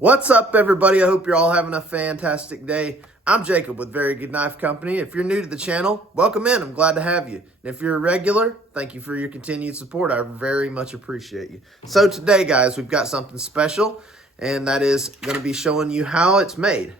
What's up, everybody? I hope you're all having a fantastic day. I'm Jacob with Very Good Knife Company. If you're new to the channel, welcome in. I'm glad to have you. And if you're a regular, thank you for your continued support. I very much appreciate you. So today, guys, we've got something special, and that is going to be showing you how it's made.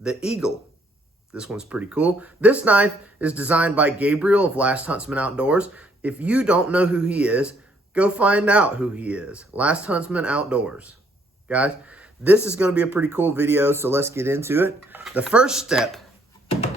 The Eagle. This one's pretty cool. This knife is designed by Gabriel of Last Huntsman Outdoors. If you don't know who he is, go find out who he is. Last Huntsman Outdoors. Guys, this is going to be a pretty cool video, so let's get into it. The first step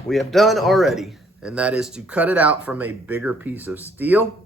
we have done already, and that is to cut it out from a bigger piece of steel.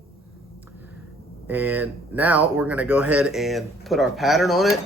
And now we're going to go ahead and put our pattern on it,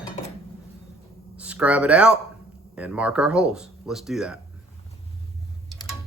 scribe it out, and mark our holes. Let's do that.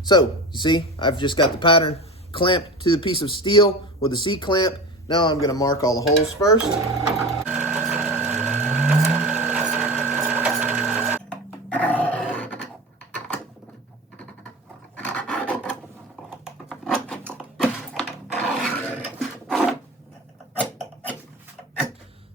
So, you see, I've just got the pattern clamped to the piece of steel with a C-clamp. Now I'm going to mark all the holes first.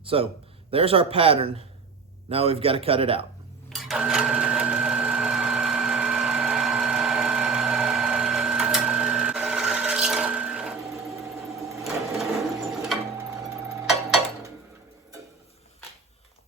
So, there's our pattern. Now we've got to cut it out.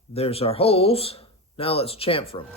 There's our holes. Now let's chamfer them.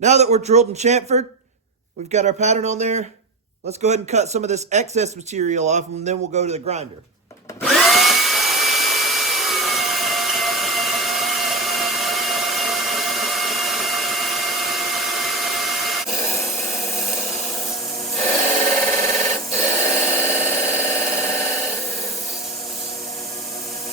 Now that we're drilled and chamfered, we've got our pattern on there. Let's go ahead and cut some of this excess material off, and then we'll go to the grinder.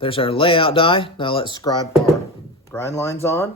There's our layout die. Now let's scribe our grind lines on.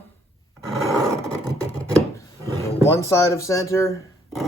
One side of center. There's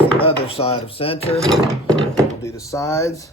the other side of center. We'll do the sides.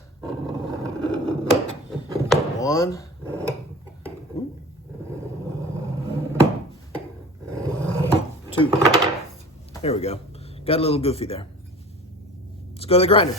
One. Two. There we go. Got a little goofy there. Let's go to the grinder.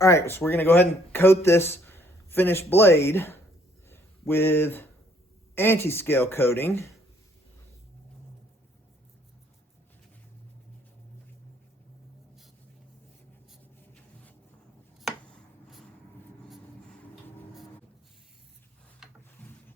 All right, so we're going to go ahead and coat this finished blade with anti-scale coating.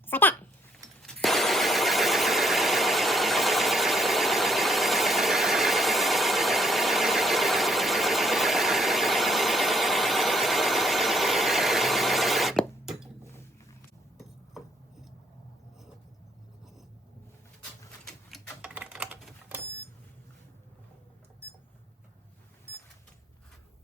Just like that.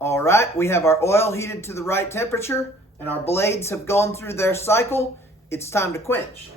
All right, we have our oil heated to the right temperature. and our blades have gone through their cycle, it's time to quench.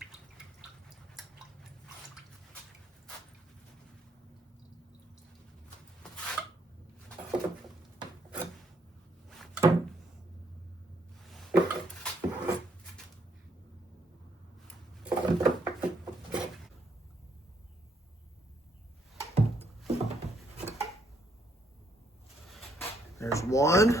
There's one.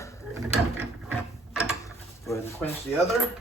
Go ahead and quench the other.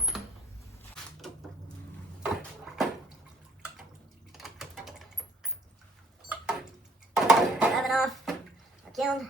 Oven off. Our kiln.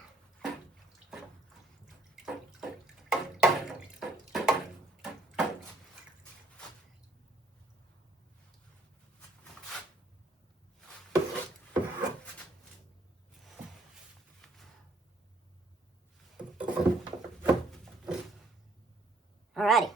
Alrighty.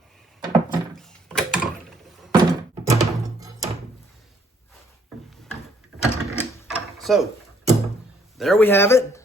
So, there we have it.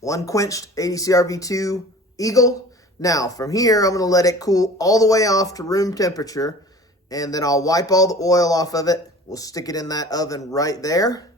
One quenched ADCR-V2 Eagle. Now, from here, I'm going to let it cool all the way off to room temperature, and then I'll wipe all the oil off of it. We'll stick it in that oven right there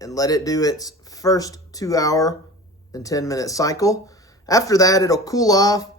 and let it do its first 2 hour and 10-minute cycle. After that, it'll cool off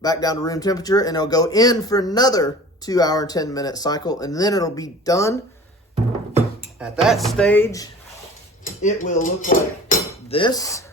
back down to room temperature, and it'll go in for another 2 hour, 10-minute cycle, and then it'll be done. At that stage, it will look like this.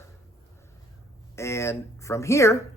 And from here,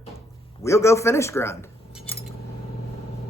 we'll go finish grind.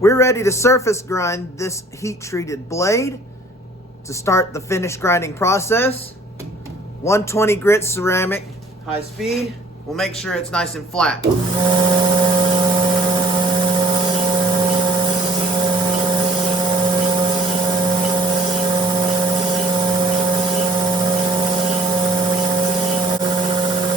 We're ready to surface grind this heat-treated blade to start the finish grinding process. 120 grit ceramic, high speed. We'll make sure it's nice and flat.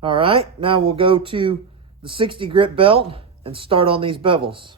All right, now we'll go to the 60 grit belt and start on these bevels.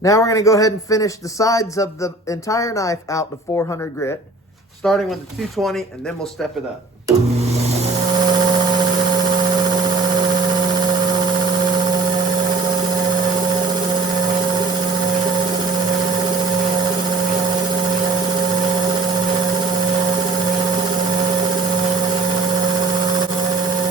Now we're going to go ahead and finish the sides of the entire knife out to 400 grit, starting with the 220, and then we'll step it up.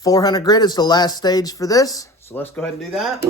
.400 grit is the last stage for this, so let's go ahead and do that.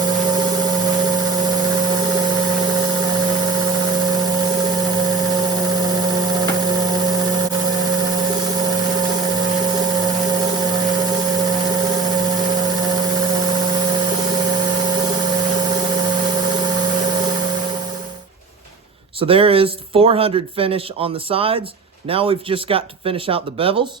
So there is 400 finish on the sides. Now we've just got to finish out the bevels.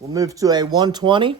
We'll move to a 120.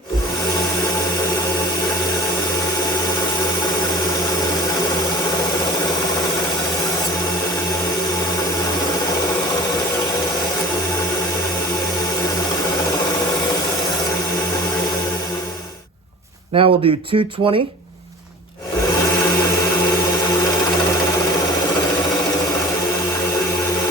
Now we'll do 220.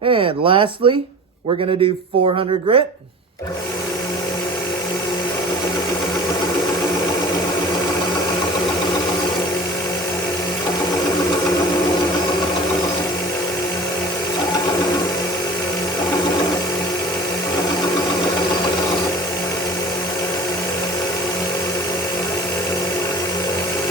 And lastly, we're going to do 400 grit.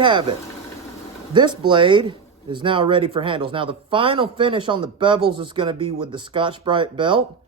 have it. This blade is now ready for handles. Now the final finish on the bevels is going to be with the Scotch-Brite belt,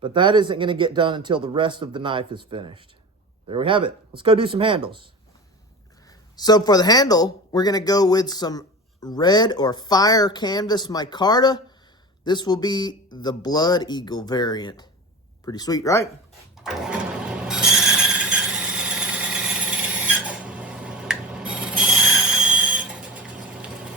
but that isn't going to get done until the rest of the knife is finished. There we have it. Let's go do some handles. So for the handle, we're going to go with some red or fire canvas micarta. This will be the Blood Eagle variant. Pretty sweet, right?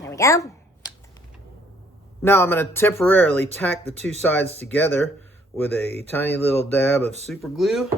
There we go. Now I'm going to temporarily tack the two sides together with a tiny little dab of super glue.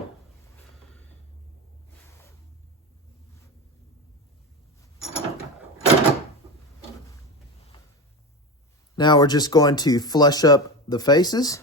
Now we're just going to flush up the faces.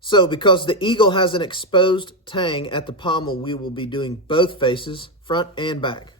So because the Eagle has an exposed tang at the pommel, we will be doing both faces, front and back.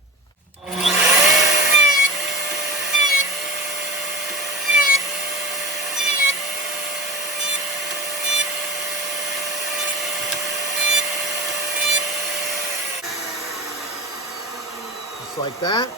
Just like that.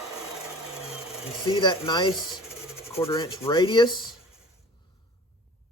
You see that nice 1/4 inch radius?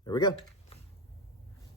There we go.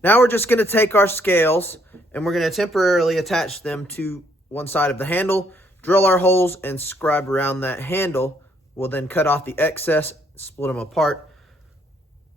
Now we're just going to take our scales and we're going to temporarily attach them to one side of the handle, drill our holes, and scribe around that handle. We'll then cut off the excess, split them apart.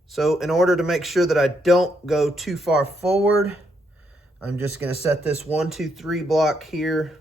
So in order to make sure that I don't go too far forward, I'm just going to set this 1, 2, 3 block here.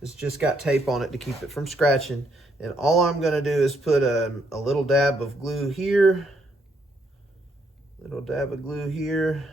It's just got tape on it to keep it from scratching. And all I'm going to do is put a little dab of glue here. Little dab of glue here.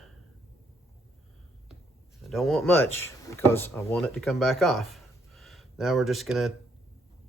I don't want much because I want it to come back off. Now we're just gonna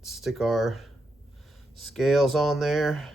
stick our scales on there.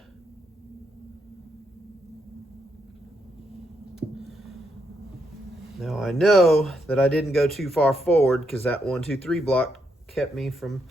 Now I know that I didn't go too far forward because that 1, 2, 3 block kept me from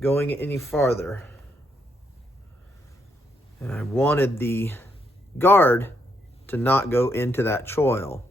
going any farther. And I wanted the guard to not go into that choil.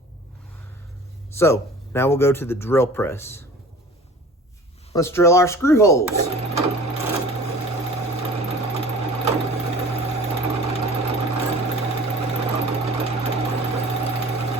So now we'll go to the drill press. Let's drill our screw holes.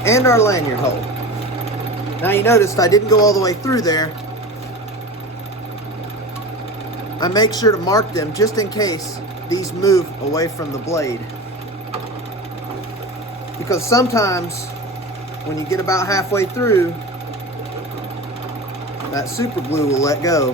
And our lanyard hole. Now you noticed I didn't go all the way through there. I make sure to mark them just in case these move away from the blade. Because sometimes when you get about halfway through, that super glue will let go.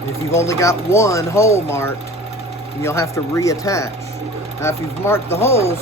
And if you've only got one hole marked, then you'll have to reattach. Now if you've marked the holes,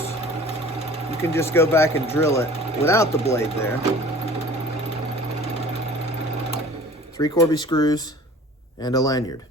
you can just go back and drill it without the blade there. 3 Corby screws and a lanyard.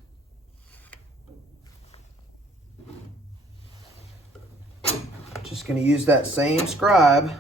Just going to use that same scribe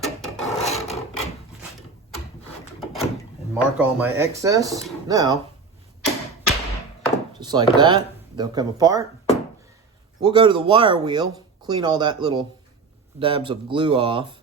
and mark all my excess. Now, just like that, they'll come apart. We'll go to the wire wheel, clean all that little dabs of glue off,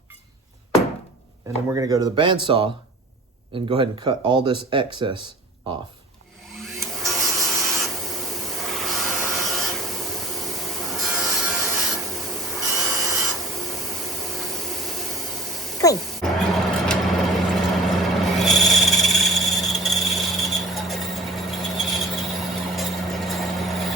and then we're going to go to the bandsaw and go ahead and cut all this excess off. Clean.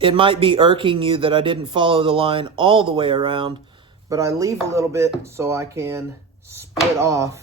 It might be irking you that I didn't follow the line all the way around, but I leave a little bit so I can split off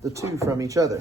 the two from each other,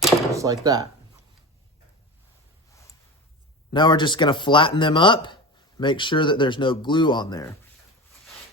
just like that. Now we're just going to flatten them up, make sure that there's no glue on there.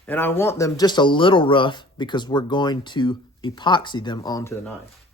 And I want them just a little rough because we're going to epoxy them onto the knife.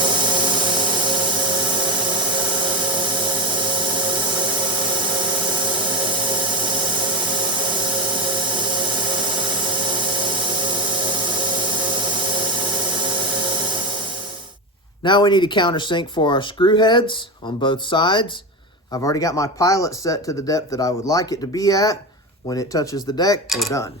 Now we need a countersink for our screw heads on both sides. I've already got my pilot set to the depth that I would like it to be at. When it touches the deck, we're done.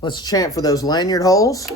Let's champ for those lanyard holes.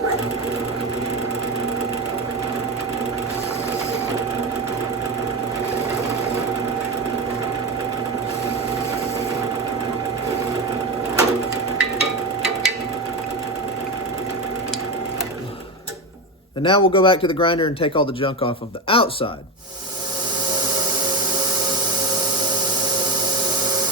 And now we'll go back to the grinder and take all the junk off of the outside.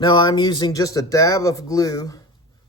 Now I'm using just a dab of glue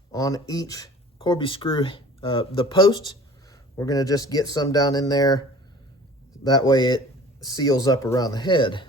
on each Corby screw, the post. We're gonna just get some down in there. That way it seals up around the head.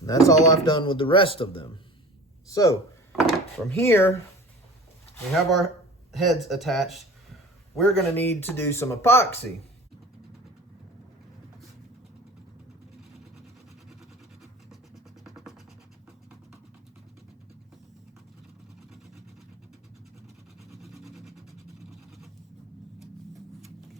And that's all I've done with the rest of them. So from here, we have our heads attached. We're gonna need to do some epoxy.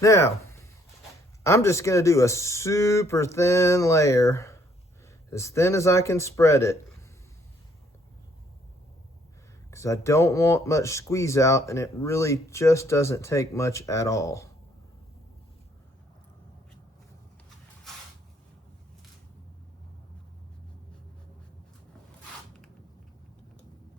Now, I'm just going to do a super thin layer, as thin as I can spread it, because I don't want much squeeze out, and it really just doesn't take much at all.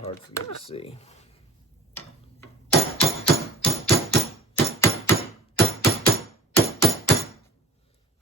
Hard for you to see.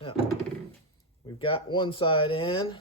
Now, we've got one side in,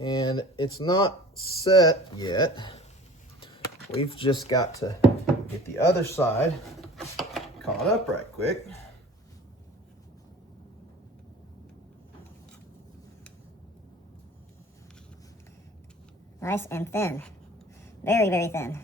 and it's not set yet. We've just got to get the other side caught up right quick. Nice and thin. Very, very thin.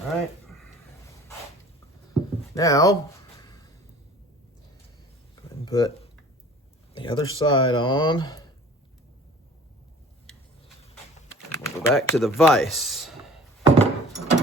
All right. Now, go ahead and put the other side on. We'll go back to the vise.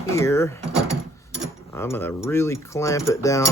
Here, I'm gonna really clamp it down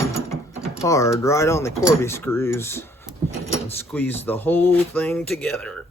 hard right on the Corby screws and squeeze the whole thing together.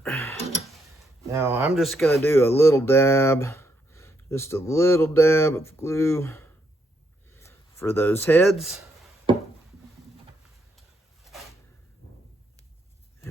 Now, I'm just gonna do a little dab. Just a little dab of glue for those heads. And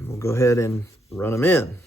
we'll go ahead and run them in.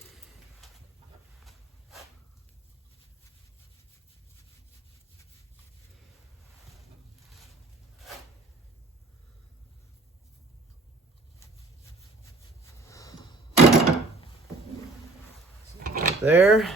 There.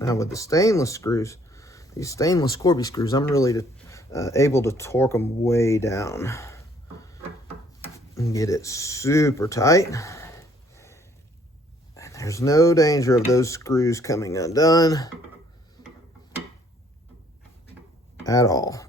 Now with the stainless screws, these stainless Corby screws, I'm really able to torque them way down and get it super tight. There's no danger of those screws coming undone at all,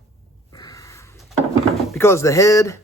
because the head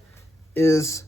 is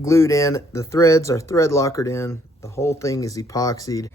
glued in, the threads are thread lockered in, the whole thing is epoxied.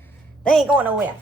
They ain't going nowhere.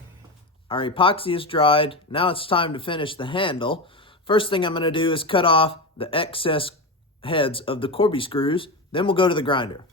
Our epoxy is dried. Now it's time to finish the handle. First thing I'm going to do is cut off the excess heads of the Corby screws. Then we'll go to the grinder.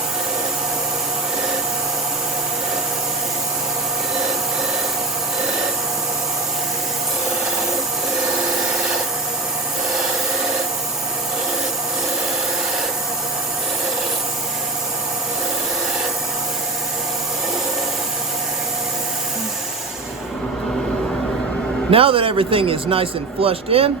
Now that everything is nice and flushed in,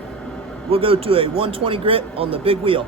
we'll go to a 120 grit on the big wheel.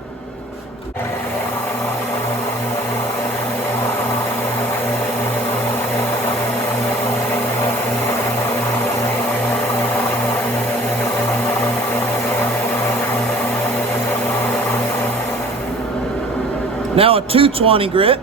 Now a 220 grit.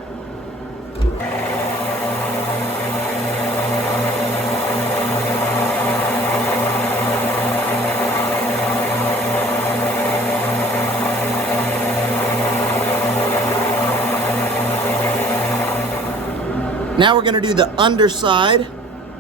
Now we're going to do the underside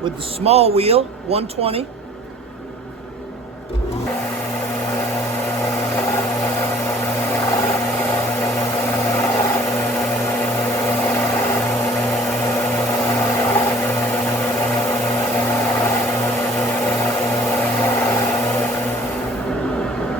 with the small wheel, 120.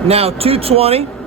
Now 220.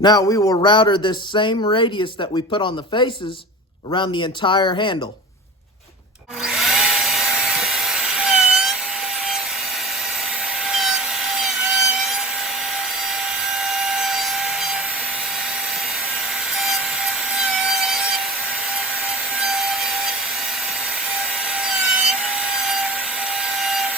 Now we will router this same radius that we put on the faces around the entire handle.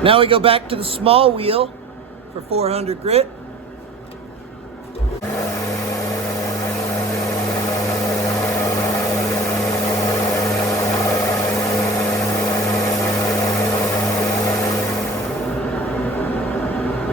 Now we go back to the small wheel for 400 grit.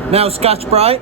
Now Scotch-Brite.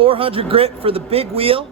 .400 grit for the big wheel.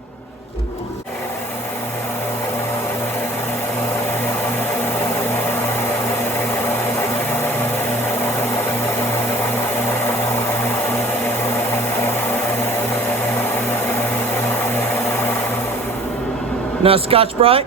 Now Scotch-Brite.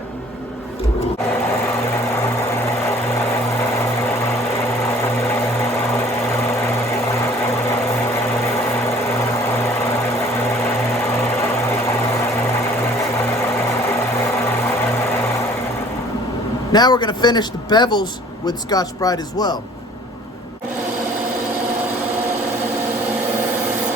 Now we're going to finish the bevels with Scotch-Brite as well.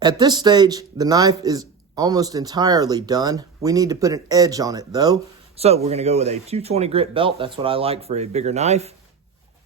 At this stage, the knife is almost entirely done. We need to put an edge on it though. So we're going to go with a 220 grit belt. That's what I like for a bigger knife.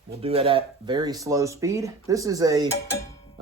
We'll do it at very slow speed. This is a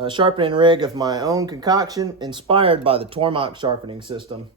sharpening rig of my own concoction, inspired by the Tormach sharpening system.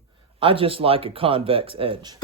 I just like a convex edge.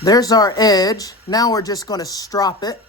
There's our edge. Now we're just going to strop it.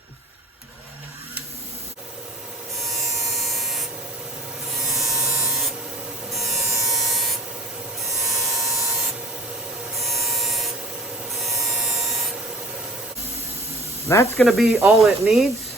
And that's going to be all it needs.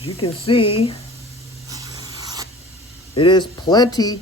As you can see, it is plenty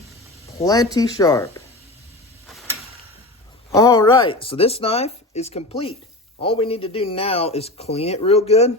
sharp. All right, so this knife is complete. All we need to do now is clean it real good.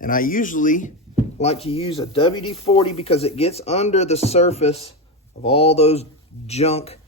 And I usually like to use a WD-40 because it gets under the surface of all those junk,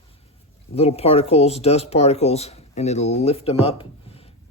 little particles, dust particles, and it'll lift them up.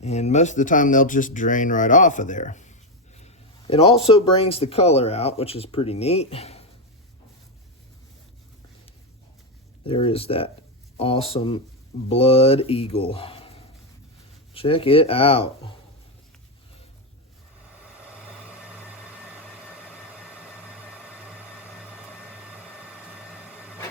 And most of the time they'll just drain right off of there. It also brings the color out, which is pretty neat. There is that awesome Blood Eagle. Check it out.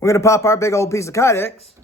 We're going to pop our big old piece of Kydex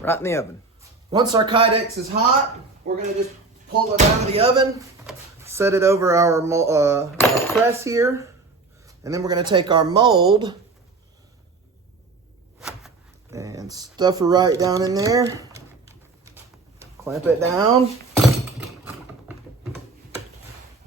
right in the oven. Once our Kydex is hot, we're going to just pull it out of the oven, set it over our press here, and then we're going to take our mold and stuff it right down in there. Clamp it down.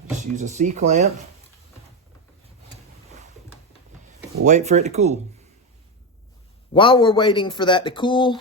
Just use a C-clamp. We'll wait for it to cool. While we're waiting for that to cool,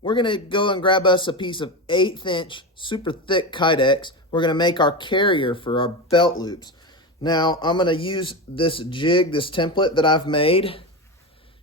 we're going to go and grab us a piece of 1/8 inch super thick Kydex. We're going to make our carrier for our belt loops. Now, I'm going to use this jig, this template that I've made. You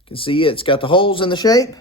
can see it's got the holes in the shape.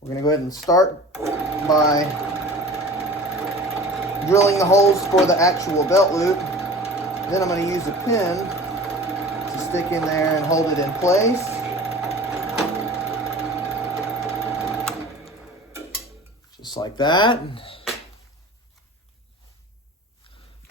We're going to go ahead and start by drilling the holes for the actual belt loop. Then I'm going to use a pin to stick in there and hold it in place. Just like that.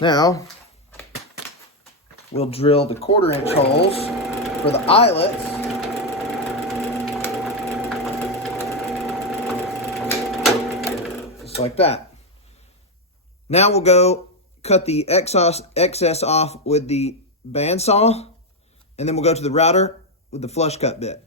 Now, we'll drill the 1/4 inch holes for the eyelets. Just like that. Now we'll go cut the excess off with the bandsaw, and then we'll go to the router with the flush cut bit.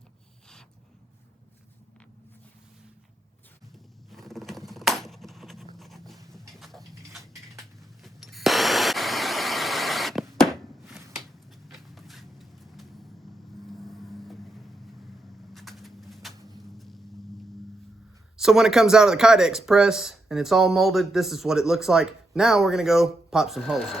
So when it comes out of the Kydex press and it's all molded, this is what it looks like. Now we're gonna go pop some holes in.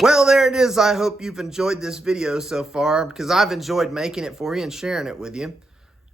Well, there it is. I hope you've enjoyed this video so far, because I've enjoyed making it for you and sharing it with you.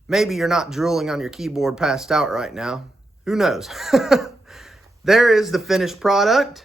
Maybe you're not drooling on your keyboard passed out right now. Who knows? There is the finished product.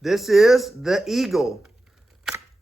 This is the Eagle,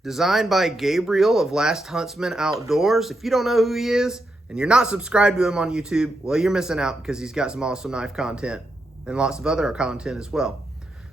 designed by Gabriel of Last Huntsman Outdoors. If you don't know who he is and you're not subscribed to him on YouTube, well, you're missing out, because he's got some awesome knife content and lots of other content as well.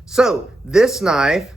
So this knife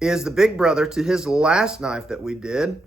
is the big brother to his last knife that we did,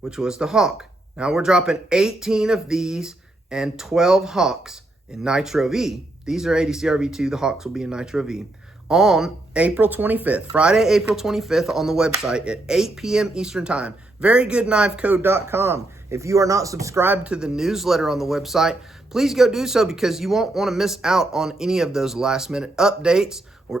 which was the Hawk. Now we're dropping 18 of these and 12 Hawks in Nitro V. These are 80 CRV2. The Hawks will be in Nitro V on April 25th, Friday, April 25th on the website at 8 p.m. Eastern Time. VeryGoodKnifeCo.com. If you are not subscribed to the newsletter on the website, please go do so, because you won't want to miss out on any of those last-minute updates or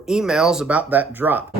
emails about that drop.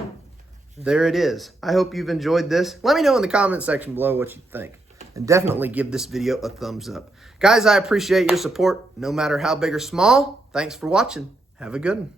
There it is. I hope you've enjoyed this. Let me know in the comment section below what you think. And definitely give this video a thumbs up. Guys, I appreciate your support, no matter how big or small. Thanks for watching. Have a good one.